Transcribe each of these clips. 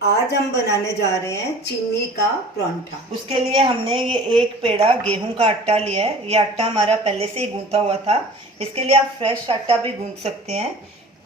आज हम बनाने जा रहे हैं चीनी का परांठा। उसके लिए हमने ये एक पेड़ा गेहूं का आटा लिया है। ये आटा हमारा पहले से ही गूंथा हुआ था। इसके लिए आप फ्रेश आटा भी गूंथ सकते हैं।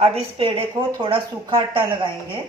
अब इस पेड़े को थोड़ा सूखा आटा लगाएंगे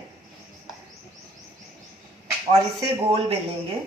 और इसे गोल बेलेंगे।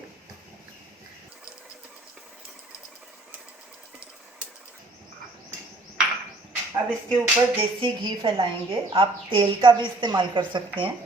अब इसके ऊपर देसी घी फैलाएंगे। आप तेल का भी इस्तेमाल कर सकते हैं।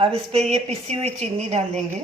अब इस पे ये पिसी हुई चीनी डालेंगे।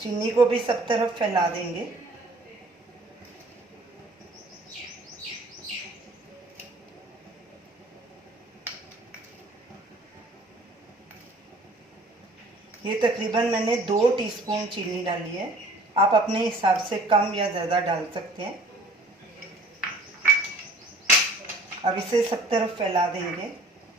चीनी को भी सब तरफ फैला देंगे। ये तकरीबन मैंने 2 टीस्पून चीनी डाली है। आप अपने हिसाब से कम या ज़्यादा डाल सकते हैं। अब इसे सब तरफ फैला देंगे।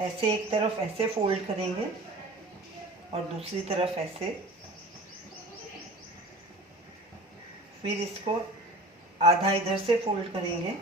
ऐसे एक तरफ ऐसे फोल्ड करेंगे और दूसरी तरफ ऐसे। फिर इसको आधा इधर से फोल्ड करेंगे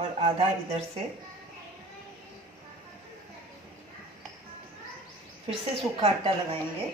और आधा इधर से। फिर से सूखा आटा लगाएंगे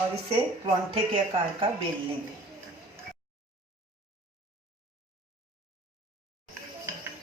और इसे परांठे के आकार का बेल लेंगे।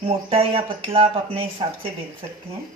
मोटा या पतला आप अपने हिसाब से बेल सकते हैं।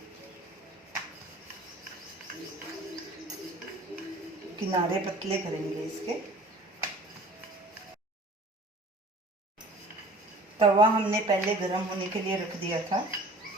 किनारे पतले करेंगे इसके। तवा हमने पहले गरम होने के लिए रख दिया था।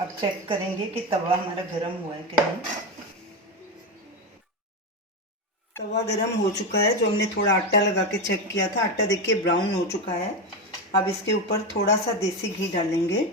अब चेक करेंगे कि तवा हमारा गरम हुआ है कि नहीं। तवा गरम हो चुका है। जो हमने थोड़ा आटा लगा के चेक किया था, आटा देखिए ब्राउन हो चुका है। अब इसके ऊपर थोड़ा सा देसी घी डालेंगे।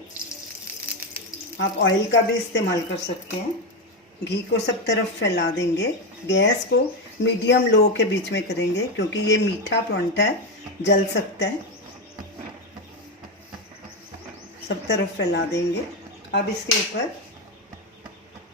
आप ऑयल का भी इस्तेमाल कर सकते हैं। घी को सब तरफ फैला देंगे। गैस को मीडियम लो के बीच में करेंगे क्योंकि ये मीठा परांठा है, जल सकता है। सब तरफ फैला देंगे। अब इसके ऊपर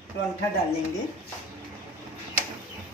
परांठा डालेंगे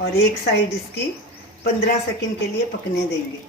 और एक साइड इसकी 15 सेकंड के लिए पकने देंगे।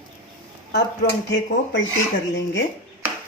अब परांठे को पलटी कर लेंगे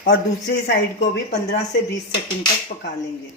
और दूसरी साइड को भी 15 से 20 सेकंड तक पका लेंगे।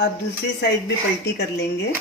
अब दूसरी साइड भी पलटी कर लेंगे।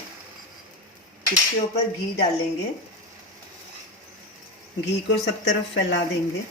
इसके ऊपर घी डालेंगे। घी को सब तरफ फैला देंगे।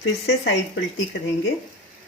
फिर से साइड पलटी करेंगे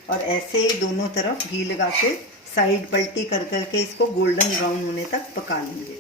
और ऐसे ही दोनों तरफ घी लगा के साइड पलटी कर करके इसको गोल्डन ब्राउन होने तक पका लेंगे।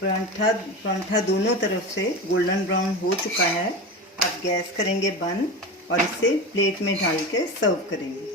परांठा दोनों तरफ से गोल्डन ब्राउन हो चुका है। अब गैस करेंगे बंद और इसे प्लेट में ढाल के सर्व करेंगे।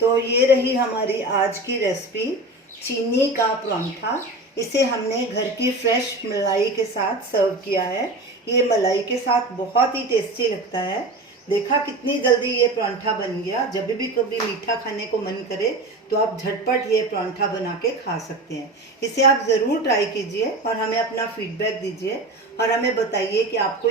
तो ये रही हमारी आज की रेसिपी, चीनी का परांठा। इसे हमने घर की फ्रेश मलाई के साथ सर्व किया है। ये मलाई के साथ बहुत ही टेस्टी लगता है। देखा कितनी जल्दी ये परांठा बन गया। जब भी कभी मीठा खाने को मन करे तो आप झटपट ये परांठा बना के खा सकते हैं। इसे आप ज़रूर ट्राई कीजिए और हमें अपना फीडबैक दीजिए और हमें बताइए कि आपको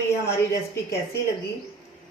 ये हमारी रेसिपी कैसी लगी।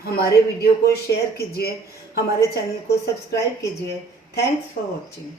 हमारे वीडियो को शेयर कीजिए, हमारे चैनल को सब्सक्राइब कीजिए। Thanks for watching.